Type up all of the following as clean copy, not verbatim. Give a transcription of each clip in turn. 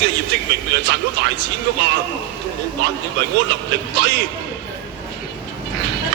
司嘅業績明明係賺咗大錢噶嘛，老闆認為我能力低，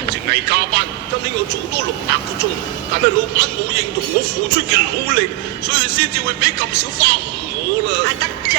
淨係加班，今年我做多600個鐘，但係老闆冇認同我付出嘅努力，所以先至會俾咁少花紅我啦。得咗，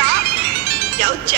有獎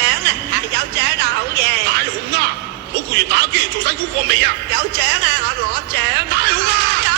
啊！有獎就好嘢。大雄啊，我顧住打機做晒功課未啊？有獎啊！我攞獎。大雄啊！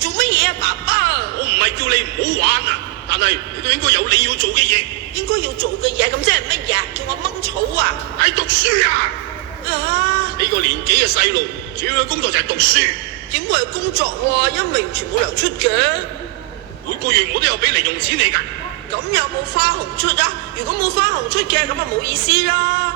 做乜嘢啊，爸爸？我唔係叫你唔好玩啊，但係你都應該有你要做嘅嘢。應該要做嘅嘢，咁即係乜嘢？叫我掹草啊？係讀書啊！呢個年紀嘅細路，主要嘅工作就係讀書。點會係工作喎？因為完全冇糧出嘅。每個月我都有俾零用錢你㗎。咁有冇花紅出啊？如果冇花紅出嘅，咁啊冇意思啦。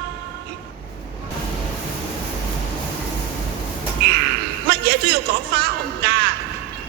乜嘢都要講花紅㗎。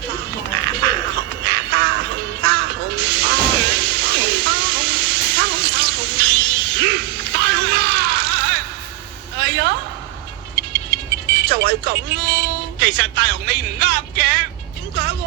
花紅啊，花紅啊，花紅，花紅，花紅，花紅，花紅，花紅。大雄啊！係啊，就係咁咯。其實大雄你唔啱嘅。點解喎？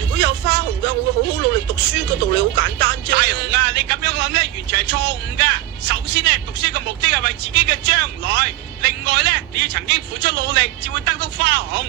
如果有花紅嘅，我會好好努力讀書，個道理好簡單啫。大雄啊，你咁樣諗咧，完全係錯誤噶。首先咧，讀書嘅目的係為自己嘅將來。另外咧，你要曾經付出努力，至會得到花紅。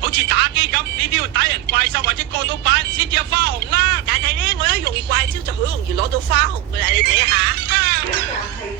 好似打機咁，你都要打人怪獸或者過到版先至有花紅啦。但係咧，我一用怪招就好容易攞到花紅噶啦，你睇下。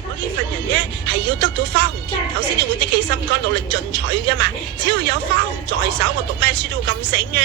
我呢份人咧係要得到花紅甜頭先至會的起心肝，努力進取噶嘛。只要有花紅在手，我讀咩書都會咁醒嘅。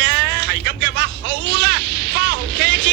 係咁嘅話，好啦，花紅茄子，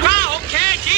花紅茄子，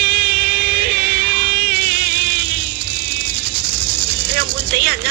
你又悶死人啊！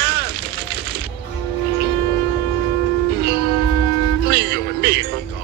呢樣係咩嚟㗎？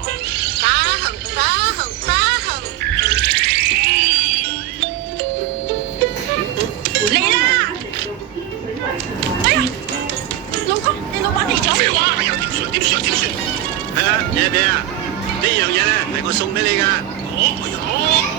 花紅，花紅，花紅，嚟啦！哎呀，老公，你老闆嚟咗。咩話？點算？點算？點算？係啊，嘢俾啊！呢樣嘢咧係我送俾你㗎。哎呀，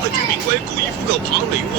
係最名貴嘅高爾夫球棒嚟喎！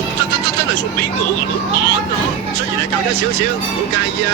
真係送俾我啊，老闆啊！雖然係舊咗少少，冇介意啊，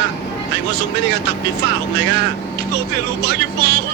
係我送俾你嘅特別花紅嚟㗎。多謝老闆嘅花紅啊！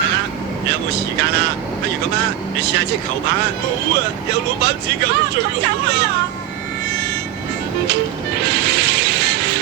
係啦，你有冇時間啊？不如咁啊，你試下支球棒啊！好啊，有老闆指教就最好啦。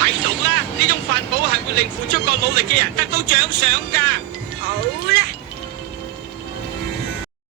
睇到啦，呢種法寶係會令付出過努力嘅人得到獎賞㗎。好啦。